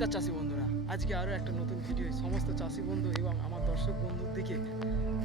নমস্কার চাষি বন্ধুরা, আজকে আরও একটা নতুন ভিডিও সমস্ত চাষি বন্ধু এবং আমার দর্শক বন্ধুর দিকে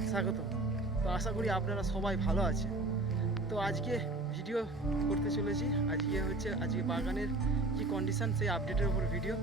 স্বাগত। তো আশা করি আপনারা সবাই ভালো আছেন। তো আজকে ভিডিও করতে চলেছি, আজকে বাগানের কি কন্ডিশন সেই আপডেটের উপর ভিডিও।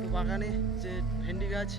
তো বাগানে যে ভেন্ডি গাছ,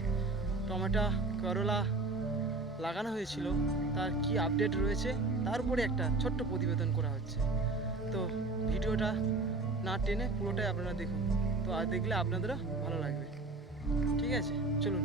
টমেটো, করলা লাগানো হয়েছিল তার কি আপডেট রয়েছে তার উপরে একটা ছোট্ট প্রতিবেদন করা হচ্ছে। তো ভিডিওটা না টেনে পুরোটাই আপনারা দেখুন, তো আর দেখলে আপনাদেরও ভালো লাগবে। ঠিক আছে, চলুন।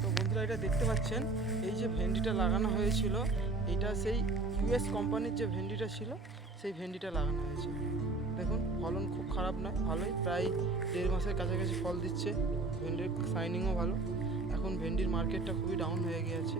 তো বন্ধুরা, এটা দেখতে পাচ্ছেন, এই যে ভেন্ডিটা লাগানো হয়েছিল, এটা সেই ইউএস কোম্পানির যে ভেন্ডিটা ছিল সেই ভেন্ডিটা লাগানো হয়েছে। দেখুন, ফলন খুব খারাপ নয়, ভালোই, প্রায় 1.5 মাসের কাছাকাছি ফল দিচ্ছে। ভেন্ডির শাইনিংও ভালো। এখন ভেন্ডির মার্কেটটা খুবই ডাউন হয়ে গিয়েছে।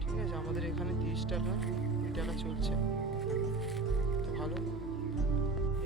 ঠিক আছে, আমাদের এখানে 30 টাকা 20 টাকা চলছে, তো ভালো।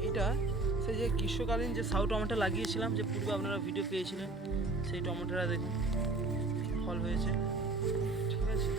এইটা সেই যে গ্রীষ্মকালীন যে সাউ টমেটো লাগিয়েছিলাম, যে পূর্বে আপনারা ভিডিও পেয়েছিলেন, সেই টমেটোটা দেখুন ফল হয়েছে। ঠিক আছে,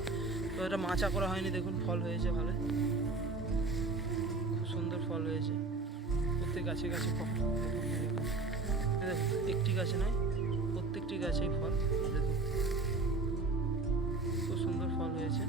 তো এটা মাচা করা হয়নি, দেখুন ফল হয়েছে ভালো, খুব সুন্দর ফল হয়েছে। প্রত্যেক গাছে গাছে ফল দেখুন, একটি গাছে নয়, প্রত্যেকটি গাছেই ফল দেখুন, খুব সুন্দর ফল হয়েছে।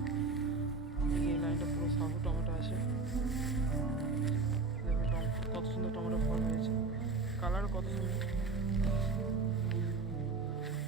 এই লাইনটা পুরো সাহু টমেটো আছে, কত সুন্দর টমেটো ফল হয়েছে, কালারও কত সুন্দর,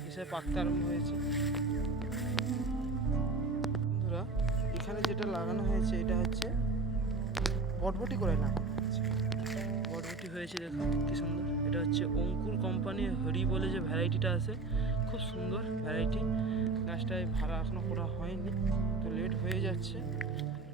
এসে পাকতে আরম্ভ হয়েছে। বন্ধুরা, এখানে যেটা লাগানো হয়েছে এটা হচ্ছে বটবটি করে লাগানো হয়েছে। বটবটি হয়েছে দেখুন কি সুন্দর। এটা হচ্ছে অঙ্কুর কোম্পানির হরি বলে যে ভ্যারাইটিটা আছে, খুব সুন্দর ভ্যারাইটি। গাছটায় ভাড়া এখনও করা হয়নি, তো লেট হয়ে যাচ্ছে,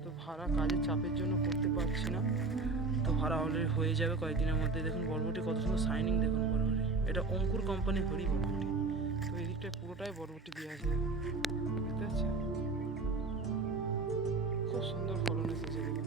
তো ভাড়া কাজের চাপের জন্য করতে পারছি না, তো ভাড়া অলরেডি হয়ে যাবে কয়েকদিনের মধ্যে। দেখুন বরবটি কত সুন্দর শাইনিং, দেখুন বরবটি, এটা অঙ্কুর কোম্পানি হরি বরবটি। তো এই দিকটায় পুরোটাই বরবটি দিয়ে আছে, দেখতে পাচ্ছেন, খুব সুন্দর ফলন এসেছে দেখুন।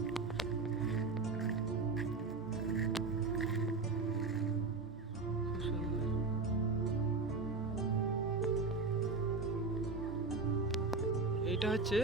খুব সুন্দর। এইটা হচ্ছে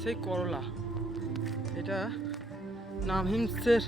সেই করলা, এটা নামহিমসের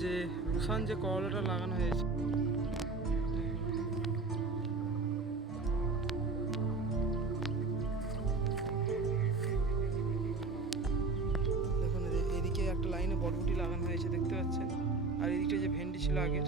যে রুসান যে করলাটা লাগানো হয়েছে, দেখুন এদিকে একটা লাইনে বরবটি লাগানো হয়েছে দেখতে পাচ্ছেন, আর এদিকে যে ভেন্ডি ছিল আগের,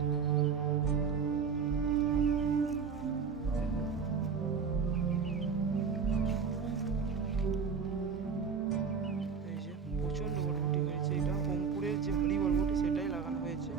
এই যে প্রচণ্ড বরবটি হয়েছে। এটা অঙ্কুরের যে হরি বরবটি সেটাই লাগানো হয়েছে।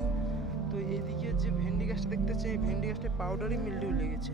তো এইদিকে যে ভেন্ডি গাছটা দেখতে পাচ্ছেন, এই ভেন্ডি গাছটা পাউডারি মিলডিউ লেগেছে।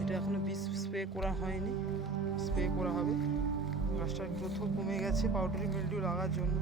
এটা এখনো বীজ স্প্রে করা হয়নি, স্প্রে করা হবে। গাছটার গ্রোথও কমে গেছে পাউডারি মিলডিউ লাগার জন্য।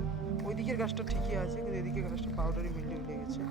ওই দিকের গাছটা ঠিকই আছে, কিন্তু এদিকে গাছটা পাউডারি মিলডিউ লেগেছে।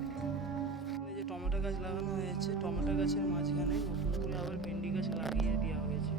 এই যে টমেটো গাছ লাগানো হয়েছে, টমেটো গাছের মাঝখানে নতুন করে আবার ভেন্ডি গাছ লাগিয়ে দেওয়া হয়েছে,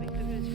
দেখতে পেয়েছি।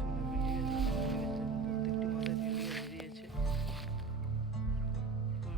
সুন্দর ভেন্ডি গাছ লাগানো হয়েছে, প্রত্যেকটি মাথায় ভেন্ডি গাছ দিয়েছে।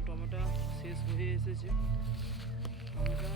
টমেটো শেষ হয়ে এসেছে। টমেটো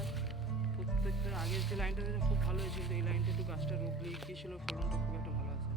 প্রত্যেকটা আগের যে লাইনটা হয়েছে খুব ভালো হয়েছিল, এই লাইনটা একটু গাছটা রোগ লেগে গিয়েছিল, ফলনটা খুব একটা ভালো আসে।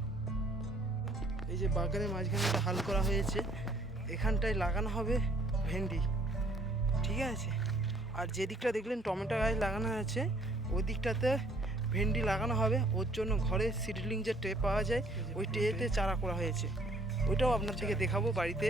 এই যে বাগানের মাঝখানে একটা হাল করা হয়েছে, এখানটায় লাগানো হবে ভেন্ডি। ঠিক আছে, আর যে দিকটা দেখলেন টমেটো গাছ লাগানো আছে, ওই দিকটাতে ভেন্ডি লাগানো হবে। ওর জন্য ঘরে সিডলিং যে ট্রে পাওয়া যায়, ওই ট্রেতে চারা করা হয়েছে, ওইটাও আপনাদেরকে দেখাবো বাড়িতে।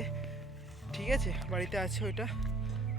ঠিক আছে, বাড়িতে আছে ওইটা।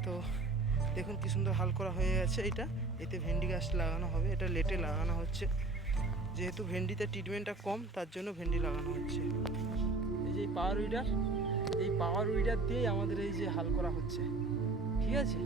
তো দেখুন কি সুন্দর হাল করা হয়ে গেছে এইটা, এতে ভেন্ডি গাছ লাগানো হবে। এটা লেটে লাগানো হচ্ছে, যেহেতু ভেন্ডিতে ট্রিটমেন্টটা কম, তার জন্য ভেন্ডি লাগানো হচ্ছে। এই যে পাওয়ার উইডার, এই পাওয়ার উইডার দিয়েই আমাদের এই যে হাল করা হচ্ছে। ঠিক আছে,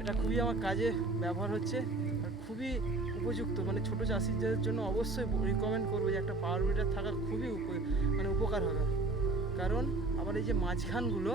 এটা খুবই আমার কাজে ব্যবহার হচ্ছে, আর খুবই উপযুক্ত, মানে ছোটো চাষিদের জন্য অবশ্যই রিকমেন্ড করবো যে একটা পাওয়ার উইডার থাকা খুবই উপকার হবে। কারণ আমার এই যে মাঝখানগুলো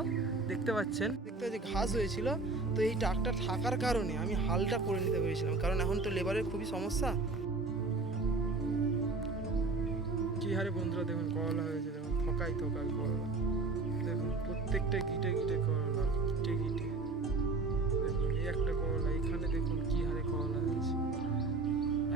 দেখতে পাচ্ছেন যে ঘাস হয়েছিল, তো এই ট্রাক্টর থাকার কারণে আমি হালটা করে নিতে পেরেছিলাম, কারণ এখন তো লেবারের খুবই সমস্যা। কী হারে বন্ধুরা দেখুন করলা হয়েছে, দেখুন থকাই করলা, দেখুন প্রত্যেকটা গিটে গিটে করলা, গিটে গিটে দেখুন। এই একটা করলা, এখানে দেখুন কী হারে করলা হয়েছে,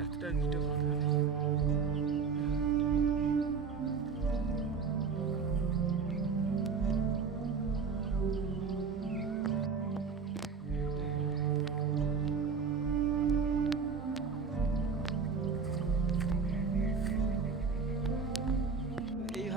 একটা গিটে করলা।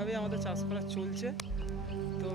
এইভাবেই আমাদের চাষ করা চলছে। তো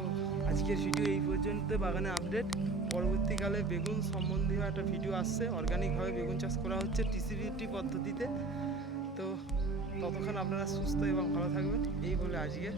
আজকের ভিডিও এই পর্যন্ত, বাগানে আপডেট। পরবর্তীকালে বেগুন সম্বন্ধীয় একটা ভিডিও আসছে, অর্গানিকভাবে বেগুন চাষ করা হচ্ছে টিসিবিটি পদ্ধতিতে। তো ততক্ষণ আপনারা সুস্থ এবং ভালো থাকবেন, এই বলে আজকে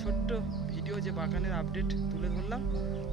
ছোট্ট ভিডিও যে বাগানের আপডেট তুলে ধরলাম।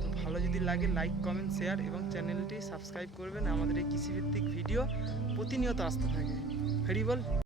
তো ভালো যদি লাগে লাইক, কমেন্ট, শেয়ার এবং চ্যানেলটি সাবস্ক্রাইব করবেন। আমাদের এই কৃষিভিত্তিক ভিডিও প্রতিনিয়ত আসতে থাকে। হরি বল।